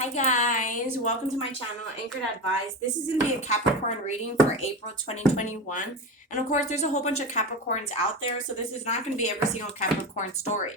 Hi guys, welcome to my channel, Anchored Advice. This is going to be a Capricorn reading for April 2021. And of course, there's a whole bunch of Capricorns out there, so this is not going to be every single Capricorn story.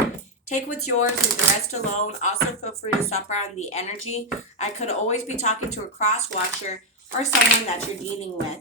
Take what's yours, leave the rest alone. Also, feel free to swap around the energy. I could always be talking to a cross-watcher or someone that you're dealing with.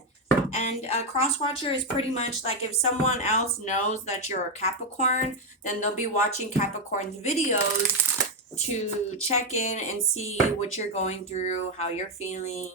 And a cross-watcher is pretty much like if someone else knows that you're a Capricorn, then they'll be watching Capricorn's videos to check in and see what you're going through, how you're feeling,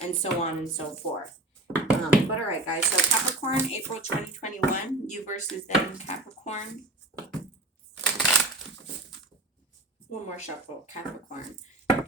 and so on and so forth. But alright guys, so Capricorn, April 2021, you versus them, Capricorn. One more shuffle, Capricorn.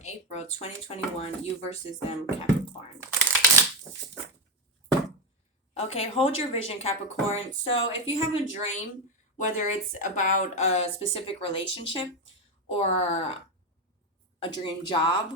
April 2021, you versus them, Capricorn. Okay, hold your vision, Capricorn. So if you have a dream, whether it's about a specific relationship or a dream job,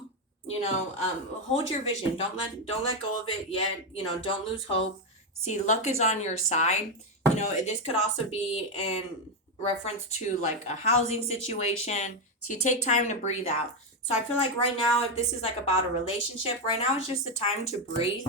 hold your vision. Don't let go of it yet. Don't lose hope. See, luck is on your side. This could also be in reference to like a housing situation. So you take time to breathe out. So I feel like right now, if this is like about a relationship, right now is just the time to breathe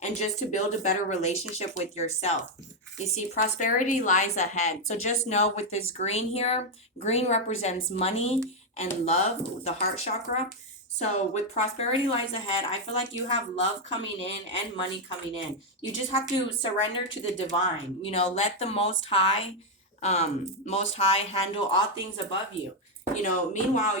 and just to build a better relationship with yourself. You see, prosperity lies ahead. So just know with this green here, green represents money and love, the heart chakra. So with prosperity lies ahead, I feel like you have love coming in and money coming in. You just have to surrender to the divine. Let the Most High handle all things above you. Meanwhile,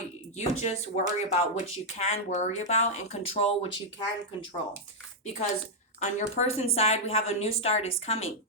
you just worry about what you can worry about and control what you can control. Because on your person's side, we have a new start is coming.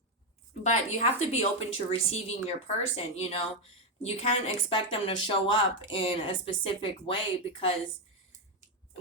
But you have to be open to receiving your person, You can't expect them to show up in a specific way because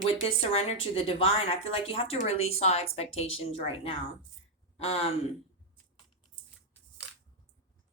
with this surrender to the divine, I feel like you have to release all expectations right now.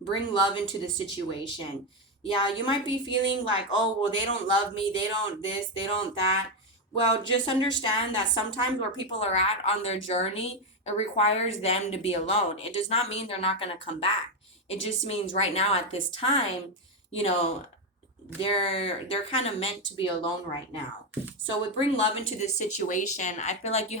Bring love into the situation. Yeah, you might be feeling like, oh, well, they don't love me. They don't this, they don't that. Well, just understand that sometimes where people are at on their journey, it requires them to be alone. It does not mean they're not going to come back. It just means right now at this time, they're kind of meant to be alone right now. So with bring love into this situation, I feel like you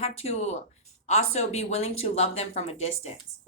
have to also be willing to love them from a distance.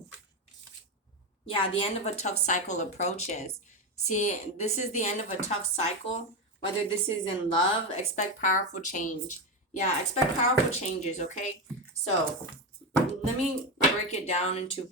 Yeah, the end of a tough cycle approaches. See, this is the end of a tough cycle. Whether this is in love, expect powerful change. Yeah, expect powerful changes, okay? So, let me break it down into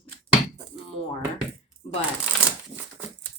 more. But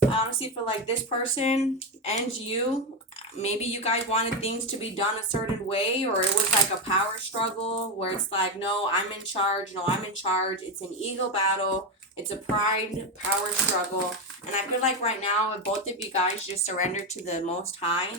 I honestly feel like this person and you, maybe you guys wanted things to be done a certain way, or it was like a power struggle where it's like, no, I'm in charge. No, I'm in charge. It's an ego battle. It's a pride power struggle. And I feel like right now, if both of you guys just surrender to the Most High,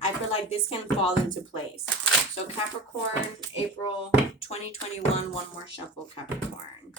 I feel like this can fall into place. So Capricorn, April 2021, one more shuffle, Capricorn.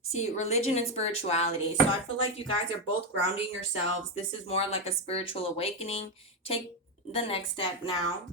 See, religion and spirituality. So I feel like you guys are both grounding yourselves. This is more like a spiritual awakening. Take the next step now.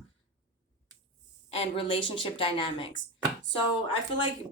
And relationship dynamics. So I feel like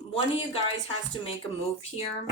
one of you guys has to make a move here.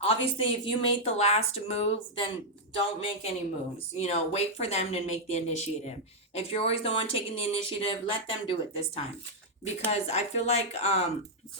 Obviously, if you made the last move, then don't make any moves. Wait for them to make the initiative. If you're always the one taking the initiative, let them do it this time. Because I feel like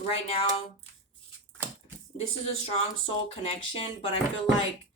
right now, this is a strong soul connection, but I feel like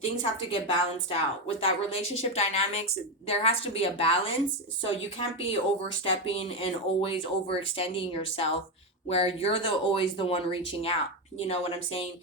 things have to get balanced out. With that relationship dynamics, there has to be a balance. So you can't be overstepping and always overextending yourself where you're always the one reaching out. You know what I'm saying?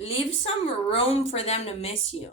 Leave some room for them to miss you.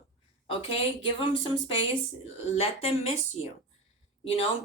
Okay? Give them some space. Let them miss you.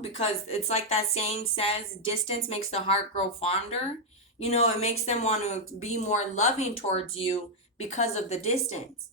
Because it's like that saying says, distance makes the heart grow fonder. It makes them want to be more loving towards you because of the distance.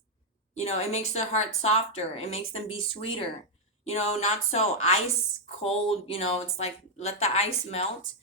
It makes their heart softer. It makes them be sweeter. Not so ice cold. It's like let the ice melt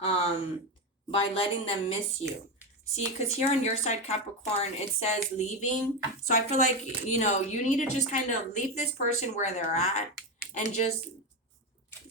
by letting them miss you. See, because here on your side, Capricorn, it says leaving. So I feel like, you need to just kind of leave this person where they're at and just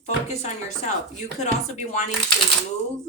focus on yourself. You could also be wanting to move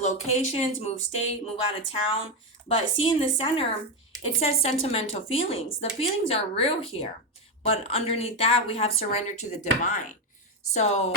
locations, move state, move out of town. But see in the center, it says sentimental feelings. The feelings are real here. But underneath that, we have surrender to the divine. So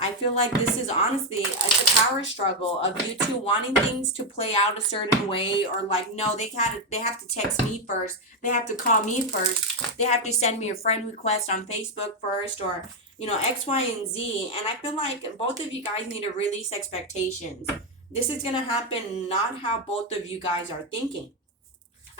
I feel like this is honestly it's a power struggle of you two wanting things to play out a certain way, or like no, they have to text me first, they have to call me first, they have to send me a friend request on Facebook first, or X, Y, and Z. And I feel like both of you guys need to release expectations. This is gonna happen not how both of you guys are thinking.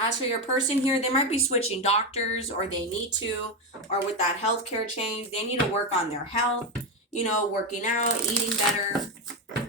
As for your person here, they might be switching doctors, or they need to, or with that healthcare change, they need to work on their health, working out, eating better,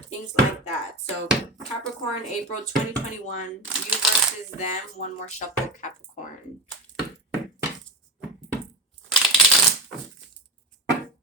things like that. So, Capricorn, April 2021, you versus them. One more shuffle, Capricorn.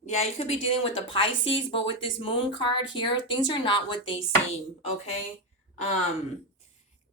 Yeah, you could be dealing with the Pisces, but with this moon card here, things are not what they seem, okay?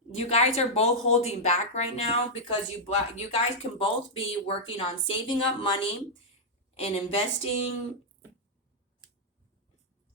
You guys are both holding back right now because you guys can both be working on saving up money and investing.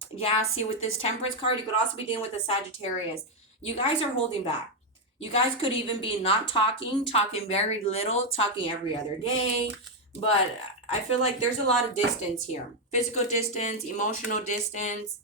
Yeah, see, with this Temperance card, you could also be dealing with a Sagittarius. You guys are holding back. You guys could even be not talking very little, talking every other day. But I feel like there's a lot of distance here. Physical distance, emotional distance.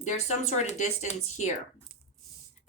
There's some sort of distance here.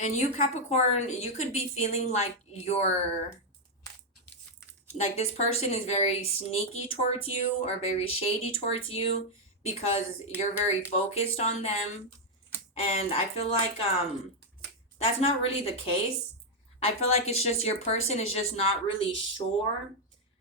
And you, Capricorn, you could be feeling like this person is very sneaky towards you or very shady towards you because you're very focused on them. And I feel like that's not really the case. I feel like it's just your person is just not really sure.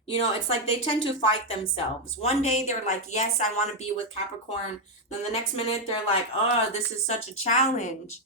It's like they tend to fight themselves. One day they're like, yes, I want to be with Capricorn. Then the next minute they're like, oh, this is such a challenge.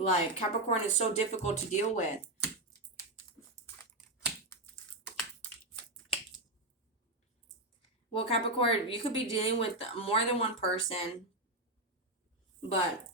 Like Capricorn is so difficult to deal with. Well, Capricorn, you could be dealing with more than one person, but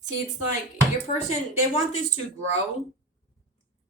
see, it's like your person, they want this to grow,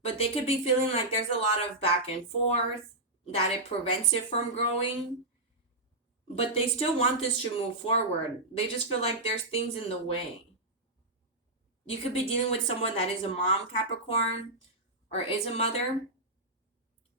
but they could be feeling like there's a lot of back and forth, that it prevents it from growing. But they still want this to move forward. They just feel like there's things in the way. You could be dealing with someone that is a mom, Capricorn, or is a mother.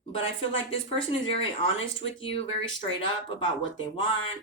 But I feel like this person is very honest with you, very straight up about what they want.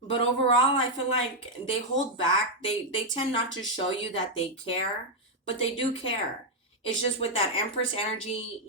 But overall, I feel like they hold back. They tend not to show you that they care, but they do care. It's just with that Empress energy,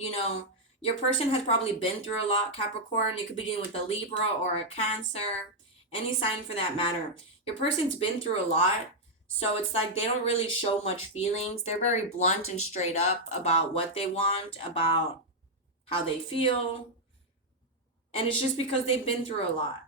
your person has probably been through a lot, Capricorn. You could be dealing with a Libra or a Cancer, any sign for that matter. Your person's been through a lot, so it's like they don't really show much feelings. They're very blunt and straight up about what they want, about how they feel. And it's just because they've been through a lot.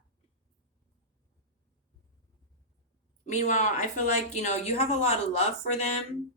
Meanwhile, I feel like, you have a lot of love for them.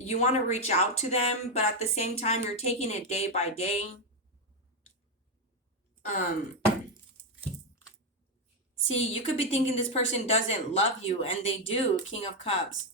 You want to reach out to them, but at the same time, you're taking it day by day. See, you could be thinking this person doesn't love you, and they do, King of Cups.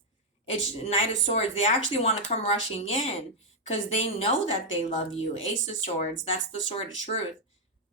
It's Knight of Swords. They actually want to come rushing in because they know that they love you. Ace of Swords, that's the sword of truth.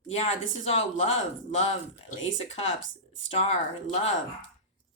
Yeah, this is all love. Love, Ace of Cups, Star, love.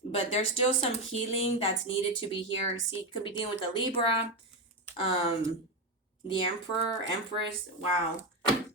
But there's still some healing that's needed to be here. See, could be dealing with the Libra, the Emperor, Empress. Wow.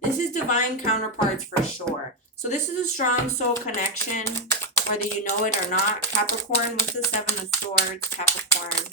This is divine counterparts for sure. So this is a strong soul connection, whether you know it or not. Capricorn with the Seven of Swords, Capricorn.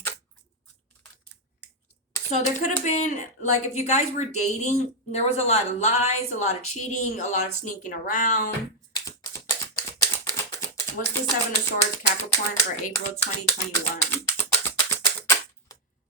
So there could have been, like, if you guys were dating, there was a lot of lies, a lot of cheating, a lot of sneaking around. What's the Seven of Swords, Capricorn, for April 2021?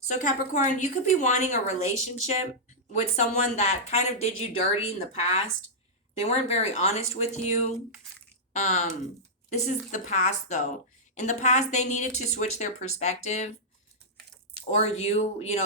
So Capricorn, you could be wanting a relationship with someone that kind of did you dirty in the past. They weren't very honest with you. This is the past, though. In the past, they needed to switch their perspective. Or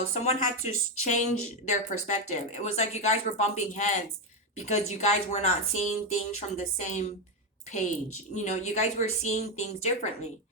someone had to change their perspective. It was like you guys were bumping heads because you guys were not seeing things from the same page. You guys were seeing things differently.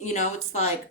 It's like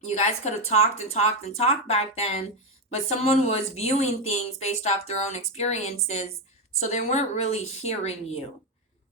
you guys could have talked and talked and talked back then, but someone was viewing things based off their own experiences, so they weren't really hearing you.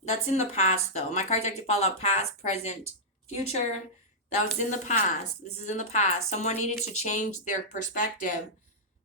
That's in the past, though. My cards actually fall out past, present, future. That was in the past. This is in the past. Someone needed to change their perspective.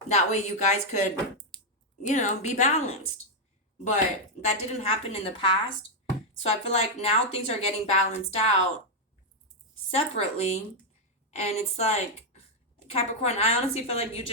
That way you guys could, be balanced. But that didn't happen in the past. So I feel like now things are getting balanced out separately. And it's like, Capricorn, I honestly feel like if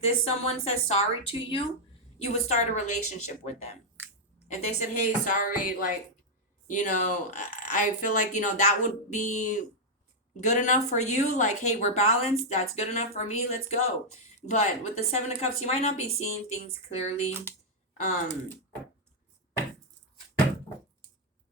this someone says sorry to you, you would start a relationship with them. If they said, hey, sorry, like, I feel like, that would be good enough for you. Like, hey, we're balanced. That's good enough for me. Let's go. But with the Seven of Cups, you might not be seeing things clearly. Um,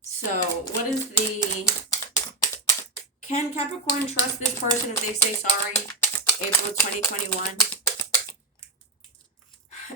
so what is can Capricorn trust this person if they say sorry? April 2021.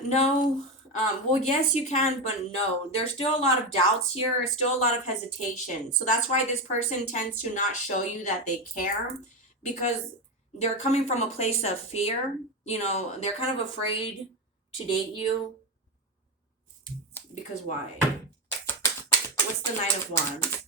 No. Well, yes, you can, but no. There's still a lot of doubts here, still a lot of hesitation. So that's why this person tends to not show you that they care, because they're coming from a place of fear. They're kind of afraid to date you. Because why? What's the Knight of Wands?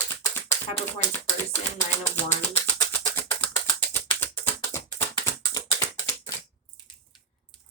Capricorn's person, Nine of Wands.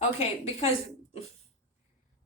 Okay, because,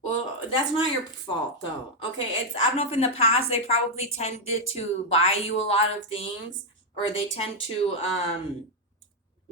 well, that's not your fault though. Okay, I don't know if in the past they probably tended to buy you a lot of things, or they tend to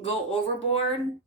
go overboard,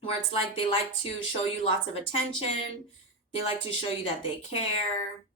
where it's like they like to show you lots of attention, they like to show you that they care,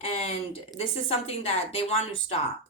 and this is something that they want to stop.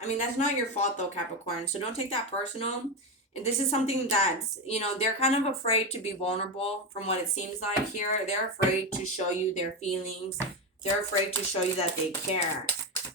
I mean, that's not your fault though, Capricorn, so don't take that personal. And this is something that's, they're kind of afraid to be vulnerable from what it seems like here. They're afraid to show you their feelings. They're afraid to show you that they care.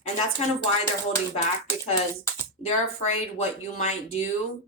And that's kind of why they're holding back, because they're afraid what you might do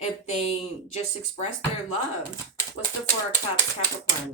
if they just express their love. What's the Four of Cups, Capricorn?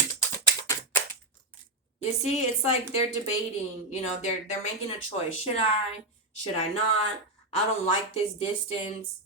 You see, it's like they're debating, they're making a choice. Should I not? I don't like this distance.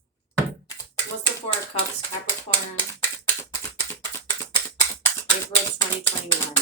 What's the Four of Cups, Capricorn? April 2021.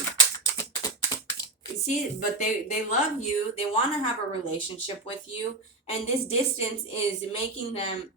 You see, but they love you. They want to have a relationship with you. And this distance is making them,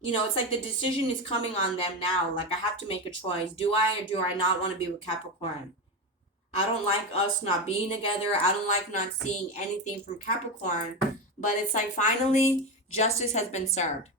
it's like the decision is coming on them now. Like, I have to make a choice. Do I or do I not want to be with Capricorn? I don't like us not being together. I don't like not seeing anything from Capricorn. But it's like finally justice has been served.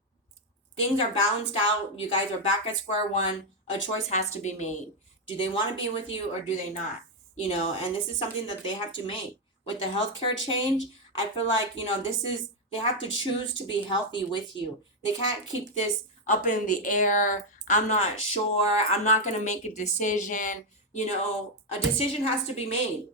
Things are balanced out. You guys are back at square one. A choice has to be made. Do they want to be with you or do they not? And this is something that they have to make. With the healthcare change, I feel like, they have to choose to be healthy with you. They can't keep this up in the air. I'm not sure. I'm not going to make a decision. A decision has to be made.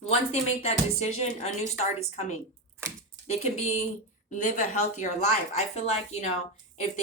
Once they make that decision, a new start is coming. They can live a healthier life. I feel like, if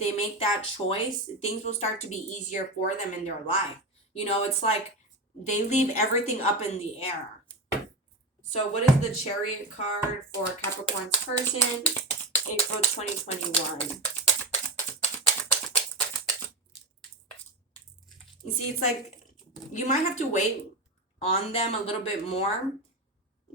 they make that choice, things will start to be easier for them in their life. It's like they leave everything up in the air. So what is the Chariot card for Capricorn's person, April 2021? You see, it's like you might have to wait on them a little bit more,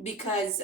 because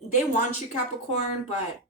they want you, Capricorn, but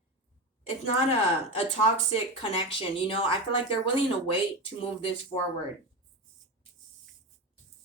it's not a toxic connection. I feel like they're willing to wait to move this forward.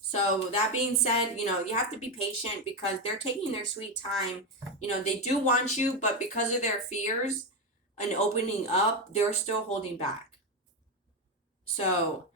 So that being said, you have to be patient, because they're taking their sweet time. They do want you, but because of their fears and opening up, they're still holding back. So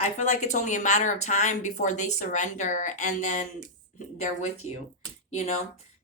I feel like it's only a matter of time before they surrender, and then they're with you,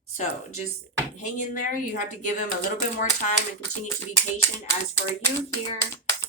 So just hang in there. You have to give them a little bit more time and continue to be patient. As for you here,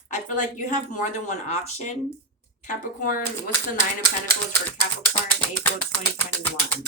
I feel like you have more than one option, Capricorn. What's the Nine of Pentacles for Capricorn, April 2021?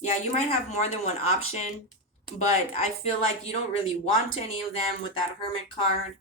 Yeah, you might have more than one option, but I feel like you don't really want any of them with that Hermit card.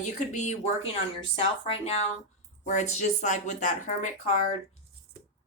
You could be working on yourself right now, where it's just like with that Hermit card,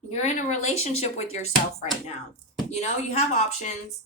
you're in a relationship with yourself right now. You have options,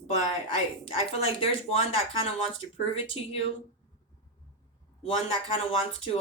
but I feel like there's one that kind of wants to prove it to you. One that kind of wants to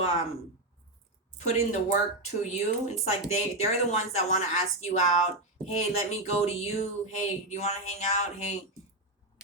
put in the work to you. It's like they're the ones that want to ask you out. Hey, let me go to you. Hey, do you want to hang out? Hey,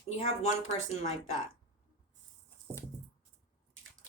you have one person like that.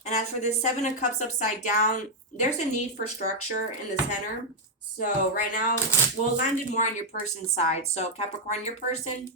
And as for this Seven of Cups upside down, there's a need for structure in the center. So right now, we'll land it more on your person's side. So Capricorn, your person,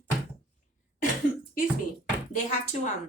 excuse me, they have to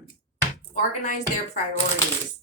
organize their priorities.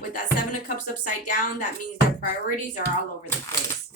With that Seven of Cups upside down, that means their priorities are all over the place.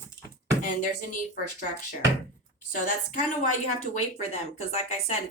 And there's a need for structure. So that's kind of why you have to wait for them. Because like I said,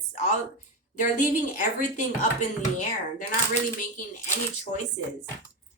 they're leaving everything up in the air. They're not really making any choices.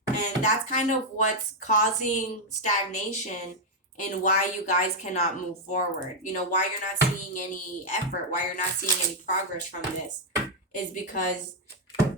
And that's kind of what's causing stagnation and why you guys cannot move forward. You know, why you're not seeing any effort, why you're not seeing any progress from this is because,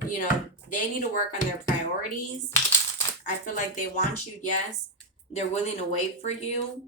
you know, they need to work on their priorities. I feel like they want you, yes. They're willing to wait for you.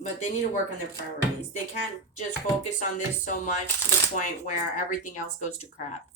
But they need to work on their priorities. They can't just focus on this so much to the point where everything else goes to crap.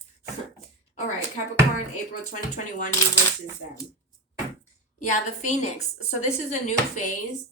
All right, Capricorn, April 2021, you versus them. Yeah, the Phoenix. So this is a new phase.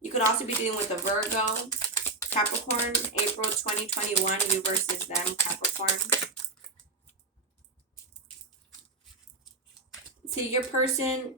You could also be dealing with a Virgo. Capricorn, April 2021, you versus them, Capricorn. See, your person...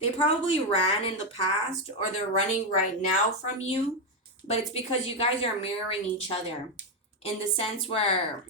They probably ran in the past or they're running right now from you, but it's because you guys are mirroring each other in the sense where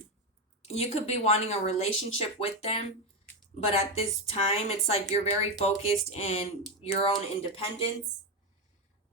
you could be wanting a relationship with them, but at this time it's like you're very focused in your own independence.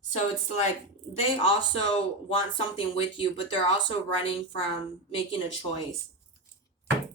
So it's like they also want something with you, but they're also running from making a choice.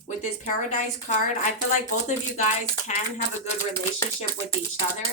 With this Paradise card, I feel like both of you guys can have a good relationship with each other.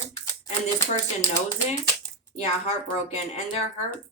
And this person knows it. Yeah, heartbroken. And they're hurt.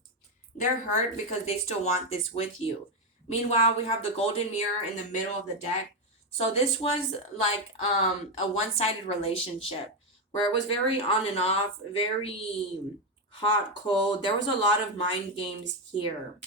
They're hurt because they still want this with you. Meanwhile, we have the Golden Mirror in the middle of the deck. So this was like a one-sided relationship. Where it was very on and off. Very hot, cold. There was a lot of mind games here.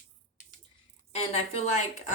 And I feel like...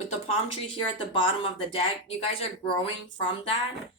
with the palm tree here at the bottom of the deck, you guys are growing from that.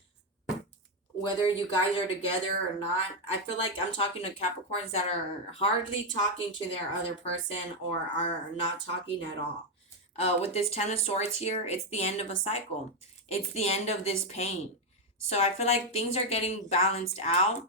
Whether you guys are together or not. I feel like I'm talking to Capricorns that are hardly talking to their other person or are not talking at all. With this Ten of Swords here, it's the end of a cycle. It's the end of this pain. So I feel like things are getting balanced out.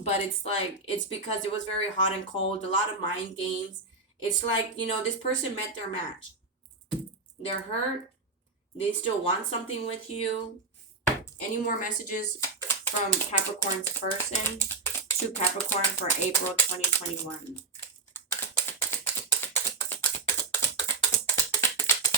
But it's like, it's because it was very hot and cold. A lot of mind games. It's like, you know, this person met their match. They're hurt. They still want something with you. Any more messages from Capricorn's person to Capricorn for April 2021?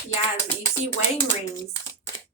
Yeah, you see wedding rings.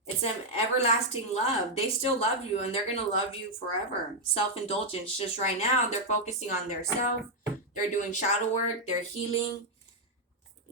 It's an everlasting love. They still love you and they're going to love you forever. Self-indulgence. Just right now, they're focusing on their self. They're doing shadow work. They're healing.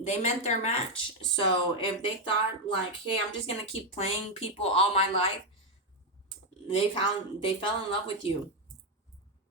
They met their match. So if they thought like, hey, I'm just going to keep playing people all my life, they fell in love with you.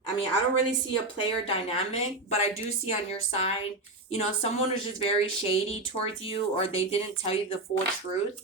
I mean, I don't really see a player dynamic, but I do see on your side, you know, someone was just very shady towards you or they didn't tell you the full truth.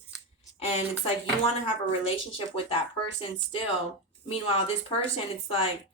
And it's like you want to have a relationship with that person still. Meanwhile, this person, it's like,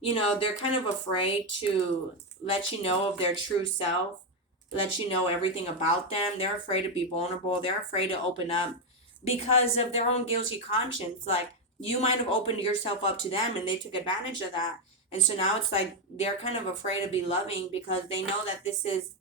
you know, they're kind of afraid to let you know of their true self. Let you know everything about them. They're afraid to be vulnerable. They're afraid to open up because of their own guilty conscience. Like, you might have opened yourself up to them and they took advantage of that. And so now it's like they're kind of afraid to be loving because they know that this is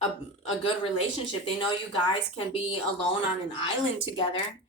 a good relationship. They know you guys can be alone on an island together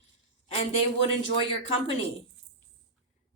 and they would enjoy your company.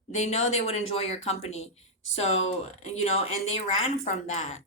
They know they would enjoy your company. So, you know, and they ran from that.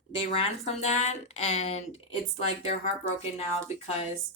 And it's like they're heartbroken now because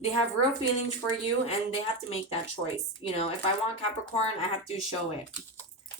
they have real feelings for you and they have to make that choice. You know, if I want Capricorn, I have to show it.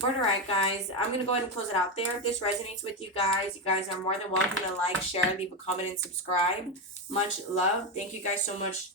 But alright, guys, I'm going to go ahead and close it out there. If this resonates with you guys are more than welcome to like, share, leave a comment, and subscribe. Much love. Thank you guys so much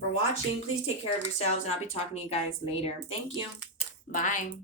for watching. Please take care of yourselves, and I'll be talking to you guys later. Thank you. Bye.